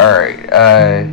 Alright, I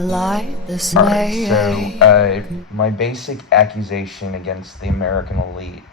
like the alright, so, snake. my basic accusation against the American elite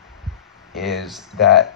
is that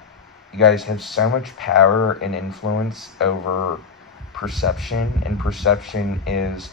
you guys have so much power and influence over perception, and perception is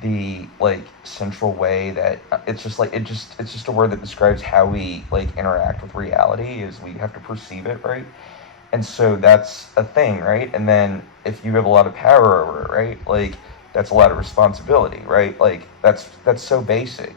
the like central way that it's just like it's just a word that describes how we like interact with reality is we have to perceive it, right? And so that's a thing, right? And then if you have a lot of power over it, right, like that's a lot of responsibility, right? Like that's so basic.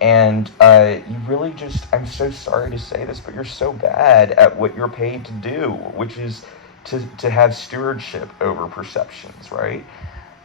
And you really just, I'm so sorry to say this, but you're so bad at what you're paid to do, which is to have stewardship over perceptions, right?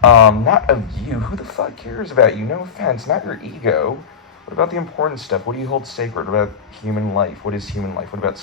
Not of you. Who the fuck cares about you? No offense, not your ego. What about the important stuff? What do you hold sacred? What about human life? What is human life? What about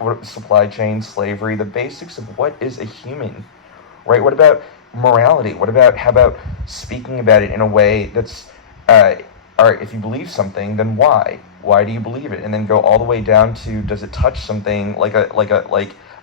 what supply chain, slavery, the basics of what is a human, right? What about morality? What about how about speaking about it in a way that's, uh, all right? If you believe something, then why? Why do you believe it? And then go all the way down to does it touch something like a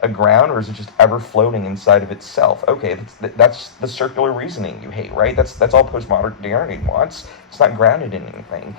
ground, or is it just ever floating inside of itself? Okay, that's the circular reasoning you hate, right? That's all postmodernity wants. It's not grounded in anything.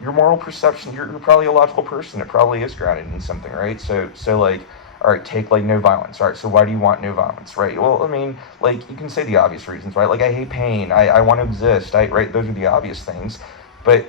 Your moral perception, you're probably a logical person. It probably is grounded in something, right? So like, all right, take like no violence. All right, so why do you want no violence, right? Well, I mean, like you can say the obvious reasons, right? Like I hate pain. I want to exist. Right? Those are the obvious things. But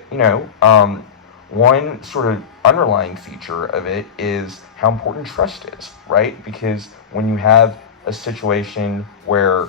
one sort of underlying feature of it is how important trust is, right? Because when you have a situation where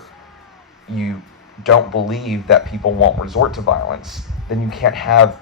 you don't believe that people won't resort to violence, then you can't have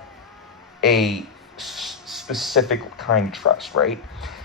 a specific kind of trust, right?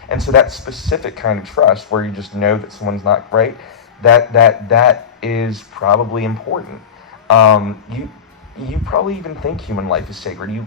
And so that specific kind of trust, where you just know that someone's not right, that is probably important. You probably even think human life is sacred. You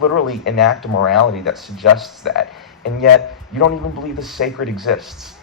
literally enact a morality that suggests that, and yet you don't even believe the sacred exists,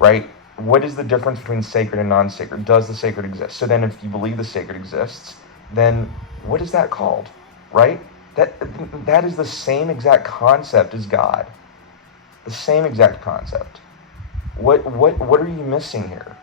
right? What is the difference between sacred and non-sacred? Does the sacred exist? So then, if you believe the sacred exists, then what is that called, right? That that is the same exact concept as God. The same exact concept. What are you missing here?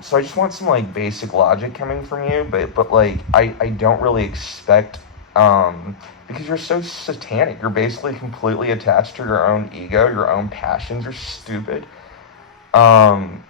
So I just want some like basic logic coming from you, but like I don't really expect because you're so satanic. You're basically completely attached to your own ego, your own passions. You're stupid. Um,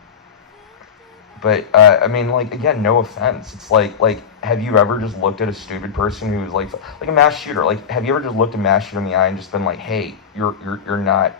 but I mean, like again, no offense. It's like have you ever just looked at a stupid person who's like a mass shooter? Like have you ever just looked a mass shooter in the eye and just been like, hey, you're not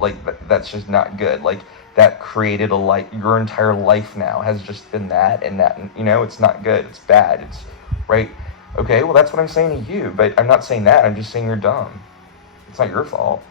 like that's just not good. Like that created a life. Your entire life now has just been that and that, and it's not good. It's bad. It's right. Okay, well that's what I'm saying to you, but I'm not saying that. I'm just saying you're dumb. It's not your fault.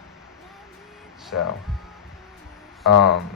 So, um,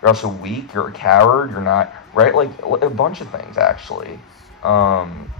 you're also weak. You're a coward. You're not right. Like a bunch of things actually. Um,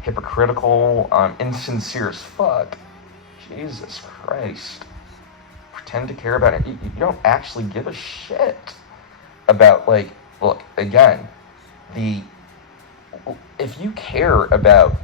hypocritical. Insincere as fuck. Jesus Christ. Pretend to care about it. You don't actually give a shit about like. Look again. The if you care about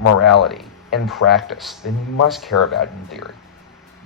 morality and practice, then you must care about it in theory.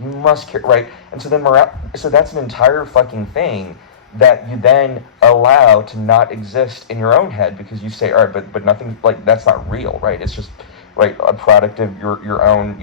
You must care, right? And so then so that's an entire fucking thing that you then allow to not exist in your own head because you say, all right, but nothing like that's not real, right? It's just right a product of your own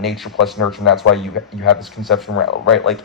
nature plus nurture, and that's why you have this conception, right? Like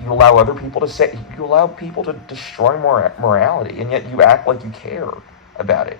you allow people to destroy morality, and yet you act like you care about it.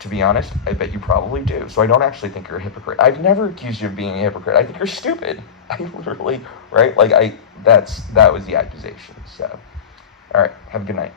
To be honest, I bet you probably do. So I don't actually think you're a hypocrite. I've never accused you of being a hypocrite. I think you're stupid. I literally, right? Like that was the accusation. So, all right, have a good night.